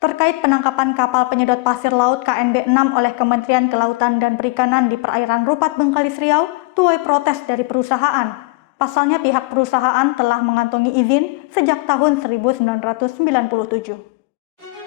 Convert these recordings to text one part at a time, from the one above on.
Terkait penangkapan kapal penyedot pasir laut KNB 6 oleh Kementerian Kelautan dan Perikanan di perairan Rupat Bengkalis Riau, tuai protes dari perusahaan. Pasalnya pihak perusahaan telah mengantongi izin sejak tahun 1997.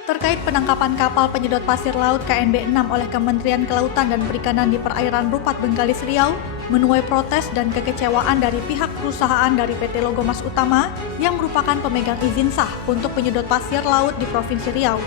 Terkait penangkapan kapal penyedot pasir laut KNB 6 oleh Kementerian Kelautan dan Perikanan di perairan Rupat Bengkalis Riau, menuai protes dan kekecewaan dari pihak perusahaan dari PT Logomas Utama yang merupakan pemegang izin sah untuk penyedot pasir laut di Provinsi Riau.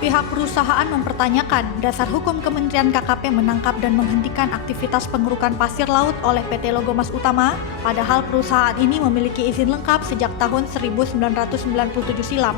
Pihak perusahaan mempertanyakan dasar hukum Kementerian KKP menangkap dan menghentikan aktivitas pengerukan pasir laut oleh PT Logomas Utama, padahal perusahaan ini memiliki izin lengkap sejak tahun 1997 silam.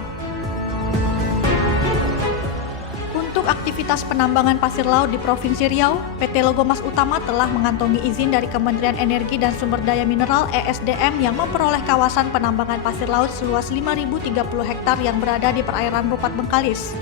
Untuk aktivitas penambangan pasir laut di Provinsi Riau, PT Logomas Utama telah mengantongi izin dari Kementerian Energi dan Sumber Daya Mineral (ESDM) yang memperoleh kawasan penambangan pasir laut seluas 5.030 hektar yang berada di perairan Rupat Bengkalis.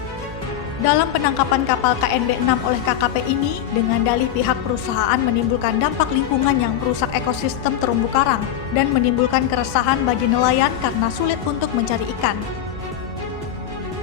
Dalam penangkapan kapal KNB 6 oleh KKP ini, dengan dalih pihak perusahaan menimbulkan dampak lingkungan yang merusak ekosistem terumbu karang dan menimbulkan keresahan bagi nelayan karena sulit untuk mencari ikan.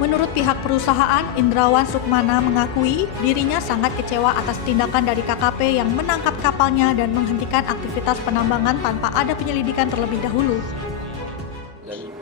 Menurut pihak perusahaan, Indrawan Sukmana mengakui dirinya sangat kecewa atas tindakan dari KKP yang menangkap kapalnya dan menghentikan aktivitas penambangan tanpa ada penyelidikan terlebih dahulu.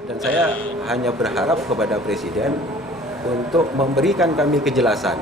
Dan saya hanya berharap kepada Presiden untuk memberikan kami kejelasan.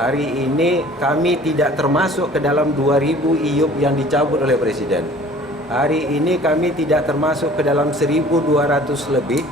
Hari ini kami tidak termasuk ke dalam 2.000 IUP yang dicabut oleh Presiden. Hari ini kami tidak termasuk ke dalam 1.200 lebih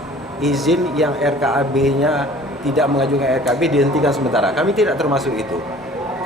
izin yang RKAB-nya tidak mengajukan RKAB dihentikan sementara. Kami tidak termasuk itu.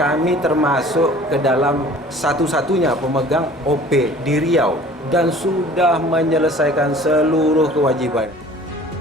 Kami termasuk ke dalam satu-satunya pemegang OP di Riau dan sudah menyelesaikan seluruh kewajiban.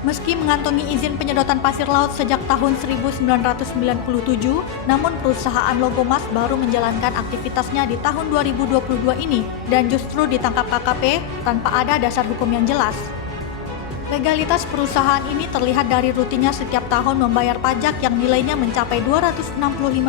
Meski mengantongi izin penyedotan pasir laut sejak tahun 1997, namun perusahaan Logomas baru menjalankan aktivitasnya di tahun 2022 ini dan justru ditangkap KKP tanpa ada dasar hukum yang jelas. Legalitas perusahaan ini terlihat dari rutinnya setiap tahun membayar pajak yang nilainya mencapai 265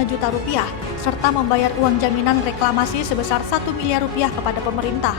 juta rupiah, serta membayar uang jaminan reklamasi sebesar 1 miliar rupiah kepada pemerintah.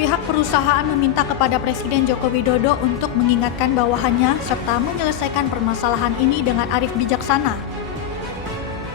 Pihak perusahaan meminta kepada Presiden Joko Widodo untuk mengingatkan bawahannya serta menyelesaikan permasalahan ini dengan arif bijaksana.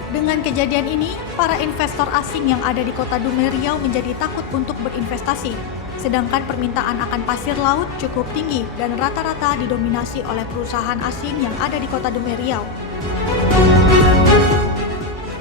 Dengan kejadian ini, para investor asing yang ada di kota Dumai Riau menjadi takut untuk berinvestasi. Sedangkan permintaan akan pasir laut cukup tinggi dan rata-rata didominasi oleh perusahaan asing yang ada di kota Dumai Riau.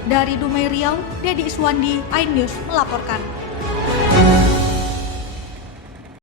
Dari Dumai Riau, Dedi Iswandi, iNews melaporkan.